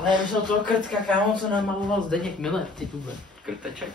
Ale já myslel toho krtka, kámo, co namaloval Zdeněk Miller, ty tube. Krteček?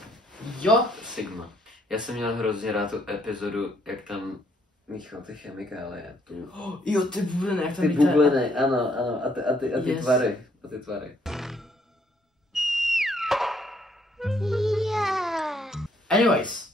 Jo. Sigma. Já jsem měl hrozně rád tu epizodu, jak tam míchal ty chemikálie. Jo, ty bubliny, jak tam Ty víte. bubliny, ano, a ty Yes. tvary. A ty tvary. Anyways.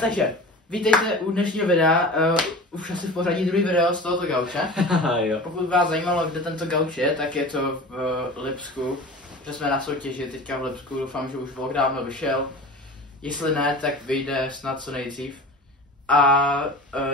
Takže, vítejte u dnešního videa, už asi v pořadí druhý video z tohoto gauče. Jo. Pokud vás zajímalo, kde tento gauč je, tak je to v Lipsku, že jsme na soutěži teďka v Lipsku, doufám, že už vlog dávno vyšel. Jestli ne, tak vyjde snad co nejdřív. A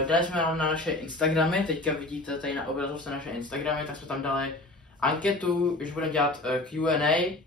dali jsme na naše Instagramy, teďka vidíte tady na obrazovce naše Instagramy, tak jsme tam dali anketu, když budeme dělat Q&A,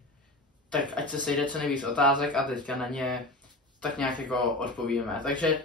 tak ať se sejde co nejvíc otázek a teďka na ně tak nějak jako odpovíme. Takže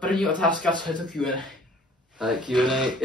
první otázka, co je to Q&A? Ale Q&A,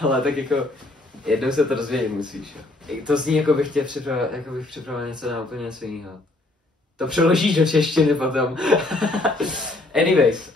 ale tak jako jednou se to rozvědět musíš, jo. To zní jako bych tě připravil, jako bych připravil něco na úplně něco jiného. To přeložíš do češtiny potom. Anyways,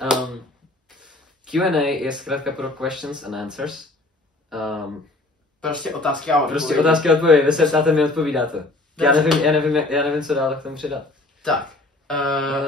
Q&A je zkrátka pro questions and answers. Prostě otázky a odpovědi. Prostě otázky a odpovědi, vy se ptáte, my odpovídáte. Já nevím, co dál k tomu přidat. Tak.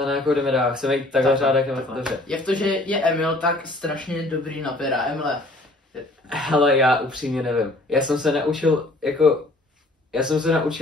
Na jakou jdeme dál, chceme jít takhle řádek, dobře. Jak to, že je Emil tak strašně dobrý na pera, Emile? Hele, já upřímně nevím. Já jsem se naučil,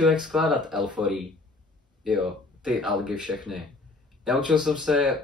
jak skládat L4E. Jo, ty algy všechny. Naučil jsem se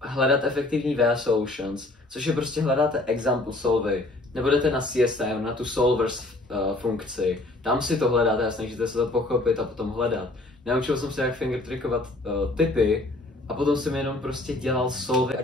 hledat efektivní VS Solutions, což je prostě hledáte example solvy, nebo jdete na CSM, na tu solvers funkci, tam si to hledáte a snažíte se to pochopit a potom hledat. Naučil jsem se, jak fingertrickovat typy a potom jsem jenom prostě dělal solvy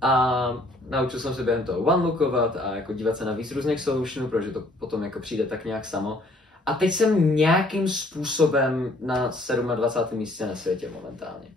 a naučil jsem se během toho one-lookovat a jako dívat se na víc různých solutionů, protože to potom jako přijde tak nějak samo. A teď jsem nějakým způsobem na 27. místě na světě momentálně.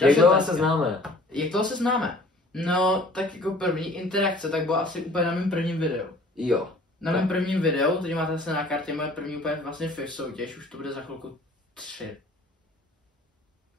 Jak dlouho se známe? Jak dlouho se známe? No, tak jako první interakce, tak bylo asi úplně na mém prvním videu. Jo. Na mém prvním videu, tady máte se na kartě moje první úplně vlastně FIF soutěž, už to bude za chvilku 3.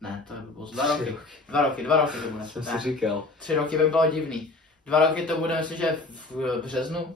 Ne, to by bylo 2 roky. 2 roky to bude. Jsem si říkal. 3 roky by bylo divný. 2 roky to bude, myslím, že v březnu.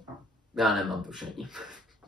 Já nemám tušení.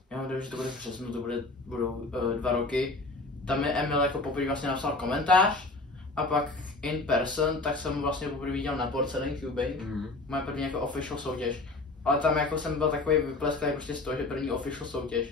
Já mám že to bude v březnu, budou 2 roky. Tam je Emil jako poprvé vlastně napsal komentář a pak in person, tak jsem mu vlastně poprvé viděl na Porcelain Cubing, moje první jako official soutěž. Ale tam jako jsem byl takový vyplesklý prostě z toho, že první official soutěž.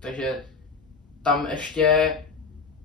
Takže tam ještě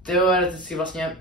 teoreticky vlastně,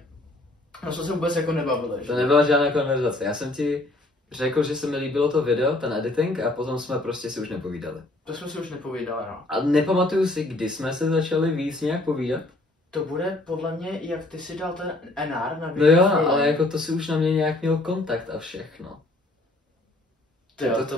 no jsme se vůbec jako nebavili. To nebyla žádná konverzace, já jsem ti řekl, že se mi líbilo to video, ten editing a potom jsme prostě si už nepovídali. To jsme si už nepovídali, no. A nepamatuju si, kdy jsme se začali víc nějak povídat? To bude podle mě, jak ty si dal ten NR na video. No jo, ale jako to si už na mě nějak měl kontakt a všechno.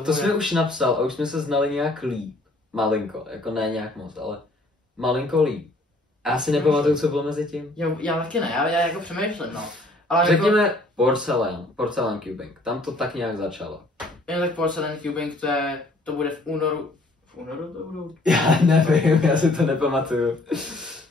To jsme už napsal a už jsme se znali nějak líp. Malinko, jako ne nějak moc, ale malinko líp. A já si nepamatuju, co bylo mezi tím. Já taky ne, já jako přemýšlím, no. Ale řekněme jako... Porcelain Cubing, tam to tak nějak začalo. Jo, tak Porcelain Cubing to bude v únoru. V únoru to budou? Já nevím, já si to nepamatuju.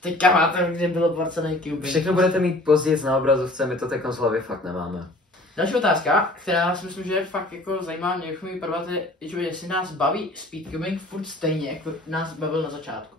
Teďka máte, kde bylo Porcelain Cubing. Všechno budete mít později na obrazovce, my to teď z hlavy fakt nemáme. Další otázka, která si myslím, že je fakt jako zajímavá, mě už mi prvát je, že jestli nás baví speedcubing furt stejně, jako nás bavil na začátku.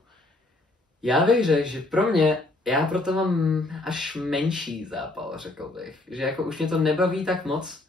Já bych řekl, že pro mě, já proto mám až menší zápal, řekl bych. Že jako už mě to nebaví tak moc,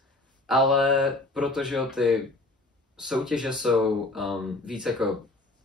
ale protože ty soutěže jsou víc jako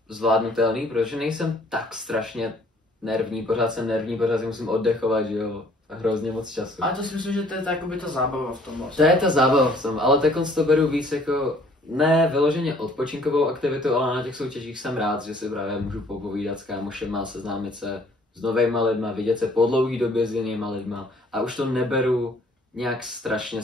zvládnutelný, protože nejsem tak strašně nervní, pořád jsem nervní, pořád si musím oddechovat, že jo. Hrozně moc času. Ale to si myslím, že to je ta zábava v tom vlastně. To je ta zábava v tom, ale tak to beru víc jako, ne vyloženě odpočinkovou aktivitu, ale na těch soutěžích jsem rád, že si právě můžu popovídat s kámošema, seznámit se s novejma lidma, vidět se po dlouhý době s jinýma lidma a už to neberu nějak strašně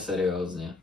seriózně.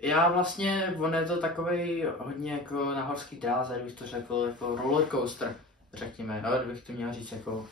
Já vlastně, on je to takovej hodně jako na horský dráze, bych to řekl, jako rollercoaster, řekněme, no, kdybych to měl říct jako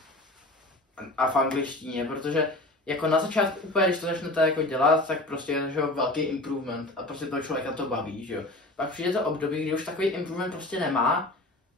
a v angličtině, protože jako na začátku úplně, když to začnete jako dělat, tak prostě je to velký improvement a prostě toho člověka to baví, že jo. Pak přijde to období, kdy už takový improvement prostě nemá,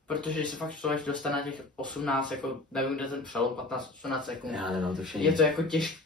protože když se fakt člověk dostane na těch 18, jako nevím, kde ten přelom, 15-18 sekund, já nemám tušení. Je to jako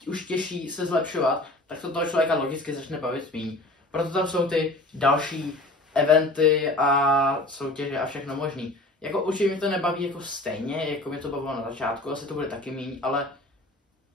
už těžší se zlepšovat, tak to toho člověka logicky začne bavit míň. Proto tam jsou ty další eventy a soutěže a všechno možný. Jako určitě mě to nebaví jako stejně, jako mě to bavilo na začátku, asi to bude taky míň, ale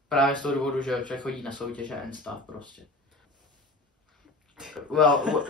právě z toho důvodu, že člověk chodí na soutěže and stuff prostě.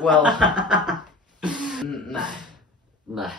Well. Ne. Ne.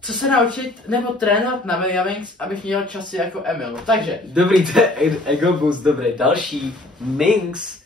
Co se naučit nebo trénovat na Megaminx, abych měl časy jako Emil. Takže. Dobrý, to je ego boost, dobrý. Další, Minx,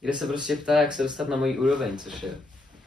kde se prostě ptá, jak se dostat na mojí úroveň, což je,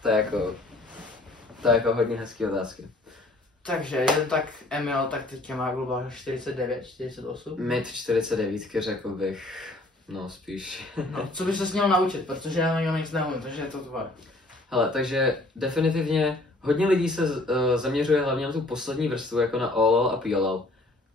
to je jako hodně hezký otázky. Takže jen tak Emil, tak teďka má globálně 49, 48. Mid 49, řekl bych, no spíš. No, co by se měl naučit, protože já Megaminx neumím, takže je to tvoje. Hele, takže definitivně hodně lidí se zaměřuje hlavně na tu poslední vrstvu, jako na OLL a PLL.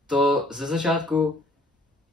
To ze začátku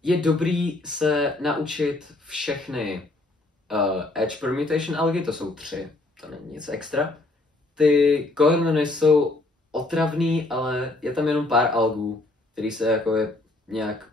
je dobrý se naučit všechny Edge Permutation algy, to jsou 3, to není nic extra. Ty Cohermony jsou otravný, ale je tam jenom pár algů, který se jako je nějak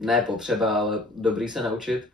ne potřeba, ale dobrý se naučit.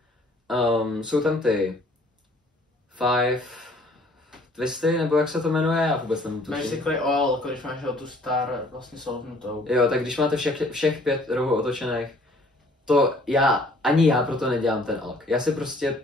Jsou tam ty 5 twisty, nebo jak se to jmenuje, já vůbec nemůžu tušit. Basically all, když máš tu star vlastně solvnutou. Jo, tak když máte všech 5 rohů otočených, to ani já proto nedělám ten alg. Já si prostě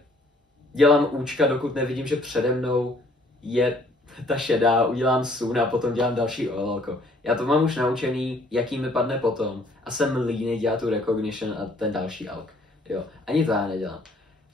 dělám účka, dokud nevidím, že přede mnou je ta šedá, udělám sun a potom dělám další OLLko. Já to mám už naučený, jaký mi padne potom a jsem líný dělat tu recognition a ten další alg. Jo, ani to já nedělám.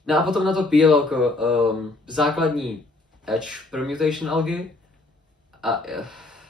No a potom na to PLLko, základní Edge Permutation algy a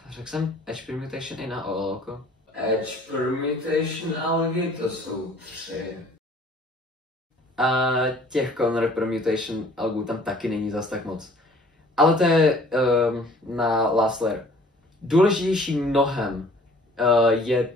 řekl jsem Edge Permutation i na OLLko. Edge Permutation algy to jsou 3. A těch Corner Permutation algů tam taky není zas tak moc. Ale to je na last layer. Důležitější mnohem je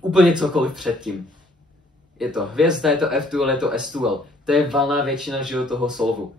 úplně cokoliv předtím. Je to hvězda, je to F2L, je to S2L. To je valná většina toho solvu.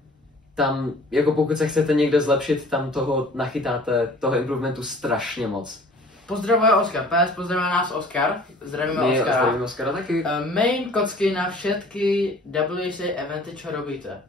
Tam, jako pokud se chcete někde zlepšit, tam toho nachytáte, toho improvementu strašně moc. Pozdravuje Oskar, PS pozdravuje nás Oskar, zdravíme Oskara. Zdravíme Oskara taky. Main kocky na všetky WC eventy, čo robíte?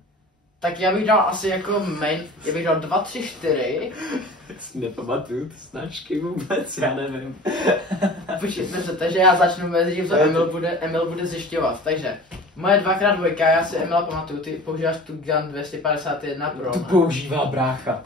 Tak já bych dal asi jako main, já bych dal 2, 3, 4. Nepamatuju ty značky vůbec, já nevím. Počkejte, takže já začnu mezi tím, co Emil bude zjišťovat. Takže, moje 2x2, já si Emila pamatuju, ty používáš tu GAN 251 Pro. Tu používá brácha.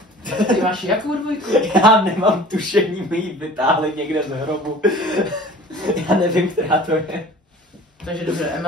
Ty máš jakou dvojku? Já nemám tušení, my ji vytáhli někde z hrobu. Já nevím, která to je. Takže dobře,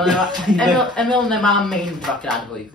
Emil nemá main 2x2.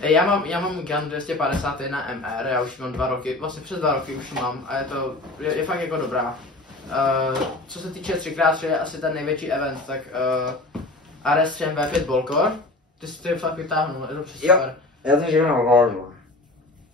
Já mám GAN 251 MR, já už mám 2 roky, vlastně přes 2 roky už mám a je fakt jako dobrá. Co se týče 3x3, asi ten největší event, tak RS3 V5 Bolcore, ty si to fakt vytáhnul, je to přes super. Já to žiju na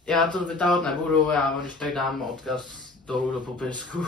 Já to vytáhnout nebudu, já když tak dám odkaz dolů do popisku,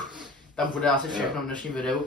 tam bude asi všechno v dnešním videu.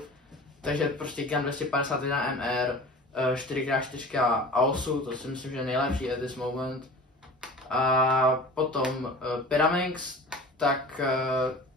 Takže prostě GAN 251 MR, 4x4 AOSu, to si myslím, že je nejlepší at this moment. A potom Pyraminx, tak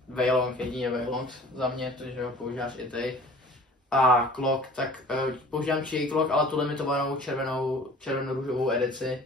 Veilong, jedině Veilong za mě, protože ho používáš i ty. A Clock, tak používám Chi Clock, ale tu limitovanou červenou-růžovou edici.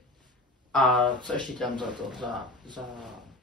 A co ještě tam za to?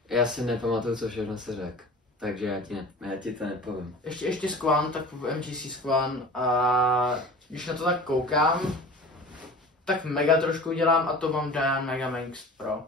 Já si nepamatuju, co všechno se řekl. Takže já ti to nepovím. Ještě Squan, tak MGC Squan a když na to tak koukám, tak mega trošku dělám a to mám Dian Megaminx Pro.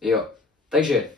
Jo, takže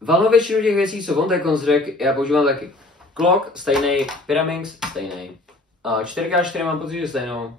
valnou většinu těch věcí, co on teď řekl, já používám taky. Clock stejný, Pyraminx stejný. 4x4 mám pocit, že stejnou.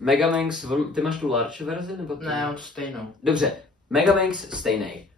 Megaminx, ty máš tu large verzi nebo? Ne, mám tu stejnou. Dobře, Megaminx stejný.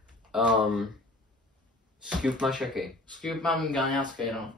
Scoop máš jaký? Scoop mám ganiácký, no.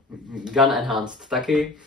Gun Enhanced taky.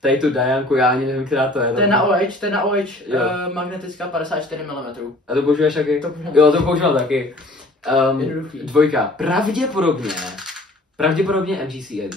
Tady tu Dianku, já ani nevím, která to je. To je na OH magnetická 54 mm. A to používáš taky? Jo, to používám taky. Dvojka. Pravděpodobně MGC Elite.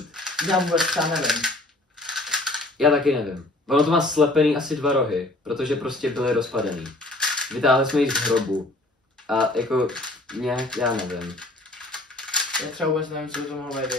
Já vůbec třeba nevím. Já taky nevím. Ono to má slepený asi 2 rohy, protože prostě byly rozpadený. Vytáhli jsme ji z hrobu. A jako nějak, já nevím. Já třeba vůbec nevím, co to mohlo být.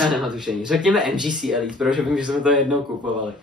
Já nemám tušení. Řekněme MGC Elite, protože vím, že jsme to jednou kupovali.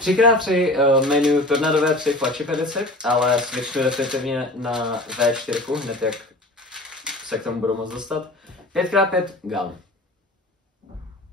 3x3 menu Tornadové 3 flagship edice, ale switchnu definitivně na V4, hned jak se k tomu budu moc dostat. 5x5 gun.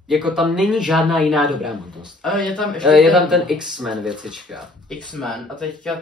Jako tam není žádná jiná dobrá možnost. Je tam ještě je tam ten X-Men věcička. X-Men a teďka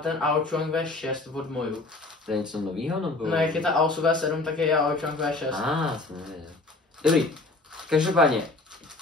ten Aochong V6 od Moju. To je něco novýho nebo? No jak je ta Aosu V7, tak je Aochong V6. To nevěděl. Dobrý. Každopádně,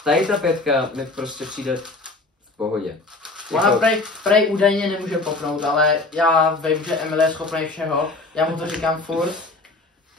tady ta 5 mi prostě přijde v pohodě. Ona prej údajně nemůže popnout, ale já vím, že Emil je schopný všeho, já mu to říkám furt.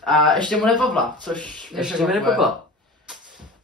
A ještě mu nepopla, což mě ještě mi nepopla.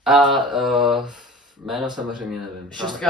A jméno samozřejmě nevím. 6.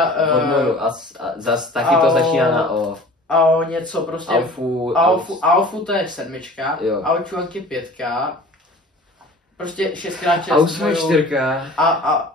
a zas taky to začíná na O. A něco prostě. Aofu to je 7. Aochuang je 5. Prostě 6x6. Aosu je 4.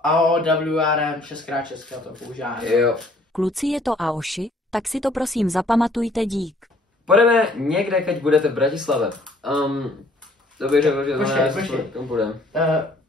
AOWRM 6x6 to používá. Jo. Kluci, je to Aoshi, tak si to prosím zapamatujte, dík. Půjdeme někde, keď budete v Bratislave. Dobře, kam budeme?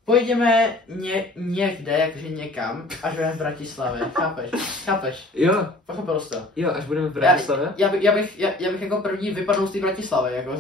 Pojedeme někde, jakože někam, až budeme v Bratislavě, chápeš? Jo. Pochopil jsi to? Jo, až budeme v Bratislavě? Já bych jako první vypadnul z té Bratislavy, jako.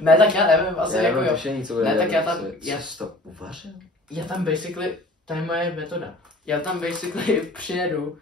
Ne, tak já nevím, asi jako jo. Ne, tak já tam, já jsi to uvařil? Já tam basically, to je moje metoda. Já tam basically přijedu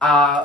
a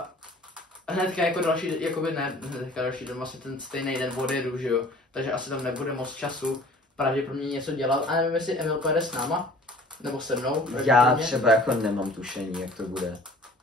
hnedka jako další, jakoby ne, hnedka další den, vlastně ten stejný den odjedu, že jo. Takže asi tam nebude moc času pravděpodobně něco dělat. A nevím, jestli Emil pojede s náma, nebo se mnou. Já třeba jako nemám tušení, jak to bude.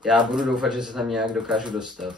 Já budu doufat, že se tam nějak dokážu dostat.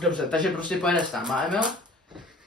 Dobře, takže prostě pojede s náma, Emil.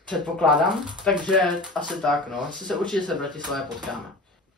Předpokládám, takže asi tak, no. Asi se určitě se v Bratislavě potkáme.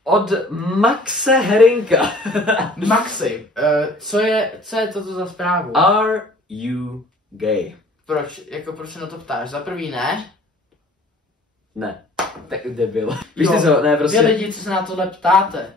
Od Maxe Herinka. Maxi, co je toto za zprávu? Are you gay? Proč se na to ptáš? Za prvý ne? Ne. Tak debil. Víš ty co, ne, prostě. Vy lidi, co se na tohle ptáte,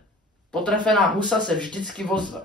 potrefená husa se vždycky ozve.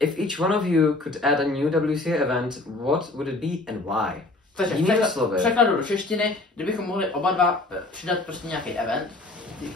If each one of you could add a new WCA event, what would it be and why? Takže překladu do češtiny, kdybychom mohli oba dva přidat prostě nějaký event,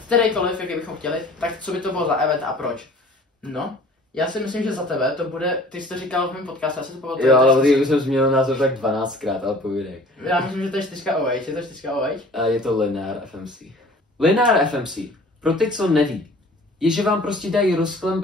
kterýkoliv, jaký bychom chtěli, tak co by to bylo za event a proč? No, já si myslím, že za tebe to bude, ty jsi to říkal v mém podcastu, já si to pamatuju. Jo, ale ty už jsem zmínil názor tak 12krát, ale povídej. Já myslím, že to je 4 OH, je to 4 OH? A je to Linear FMC. Linear FMC, pro ty, co neví, je, že vám prostě dají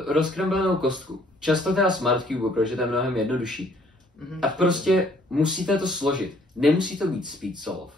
rozkremblenou kostku. Často teda Smart Cube, protože to je mnohem jednodušší. A prostě musíte to složit. Nemusí to být speed solve.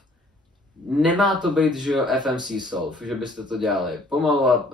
Nemá to být, že jo, FMC solve, že byste to dělali pomalu a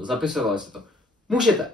zapisovali jste to. Můžete.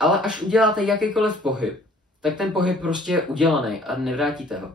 Ale až uděláte jakýkoliv pohyb, tak ten pohyb prostě je udělaný a nevrátíte ho.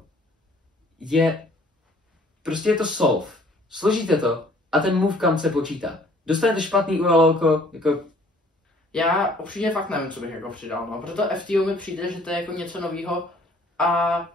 Prostě je to solve. Složíte to a ten move kam se počítá. Dostanete špatný URL, jako. Já upřímně fakt nevím, co bych jako přidal, no. Proto FTO mi přijde, že to je jako něco novýho a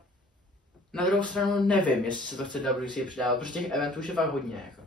na druhou stranu nevím, jestli se to chce WC přidávat, protože těch eventů už je fakt hodně, jako.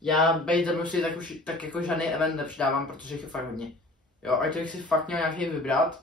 Já bejt WC tak jako žádný event nepřidávám, protože jich je fakt hodně. Jo, a kdybych si fakt měl nějaký vybrat,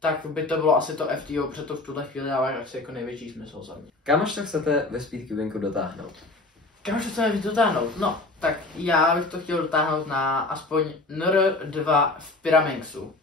tak by to bylo asi to FTO, protože to v tuhle chvíli dává asi jako největší smysl za mě. Kam až to chcete ve Speedcubinku dotáhnout? Kam až to chceme dotáhnout? No, tak já bych to chtěl dotáhnout na aspoň NR2 v Pyraminxu.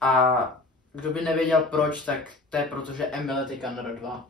A kdo by nevěděl proč, tak to je proto, že Emil je teďka NR2.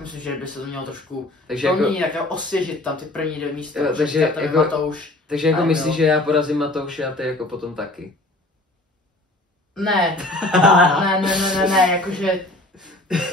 Myslím, že by se to mělo trošku jako osvěžit tam ty první 2 místa. Jo, takže jako myslíš, že já porazím Matouše a ty jako potom taky? Ne,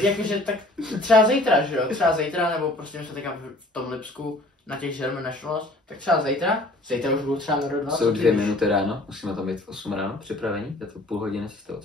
jakože tak třeba zítra, že jo, třeba zítra, nebo prostě jsme teďka v tom Lipsku na těch German Nationals, tak třeba zítra už budu třeba do 2. Jsou 2 minuty ráno, musíme tam být v 8 ráno, připravení, je to půl hodiny se z toho.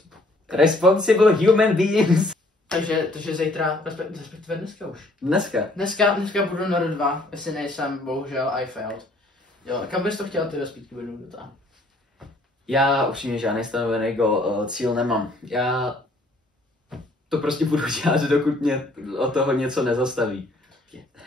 Responsible human beings. Takže zítra, respektive dneska už. Dneska budu na 2, jestli nejsem, bohužel, I failed. Jo, kam bys to chtěl ty ve Speedcubu dotáhnout? Já upřímně žádný stanovený cíl nemám. Já to prostě budu dělat, dokud mě od toho něco nezastaví.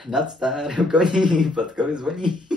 Nad starým koní, Patkovi zvoní.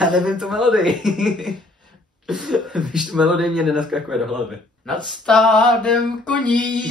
Já nevím tu melodii. Víš, tu melodii mě nenaskakuje do hlavy. Nad stádem koní.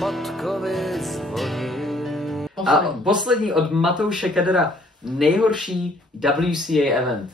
Patkovi zvoní. A poslední od Matouše Kedera. Nejhorší WCA event.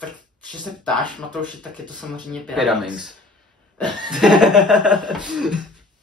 Tak, když se ptáš, Matouši, tak je to samozřejmě Pyraminx.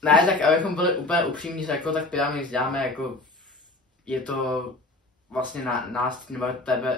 Ne, tak abychom byli úplně upřímní, jako, tak Pyramix děláme jako, je to vlastně nás, nebo tebe,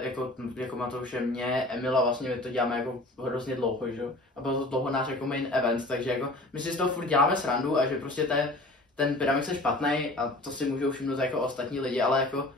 jako Matouše, mě, Emila, vlastně my to děláme jako hrozně dlouho, že jo? A bylo to dlouho náš jako main event, takže jako my si z toho furt děláme srandu a že prostě ten Pyramix je špatný a to si můžou všimnout jako ostatní lidi, ale jako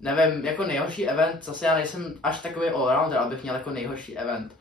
nevím, jako nejhorší event, zase já nejsem až takový allrounder, abych měl jako nejhorší event.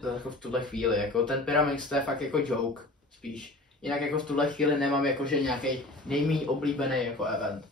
To je jako v tuhle chvíli, jako ten Pyramix to je fakt jako joke, spíš. Jinak jako v tuhle chvíli nemám jakože nějaký nejméně oblíbený jako event.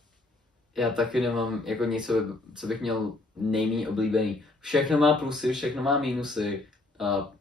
Já taky nemám jako nic, co bych měl nejméně oblíbený. Všechno má plusy, všechno má mínusy a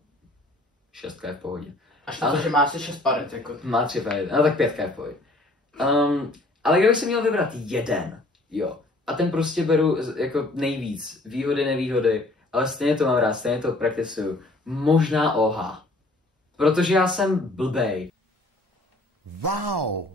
6 je v pohodě. Až to, že má asi 6 paret, jako. Má 3 paret, no tak 5 je v pohodě. Ale kdybych si měl vybrat jeden, jo, a ten prostě beru jako nejvíc, výhody, nevýhody, ale stejně to mám rád, stejně to praktisuju, možná OHA. Protože já jsem blbej. Wow.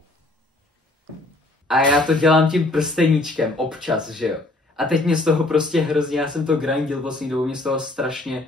A já to dělám tím prsteníčkem občas, že jo. A teď mě z toho prostě hrozně, já jsem to grindil poslední dobou, mě z toho strašně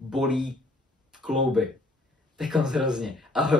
bolí klouby. Tak hrozně. A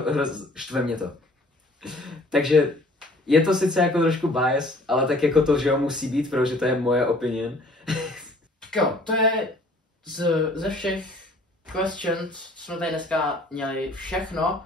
štve mě to. Takže je to sice jako trošku bias, ale tak jako to, že jo, musí být, protože to je moje opinion. Jo, to je ze všech questions, co jsme tady dneska měli všechno.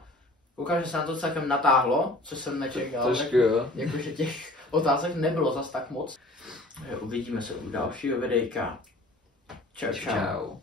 Koukám, že se na to celkem natáhlo, co jsem nečekal. Trošku jo. Jakože těch otázek nebylo zas tak moc. Uvidíme se u dalšího videjka. Čau, čau. Čau.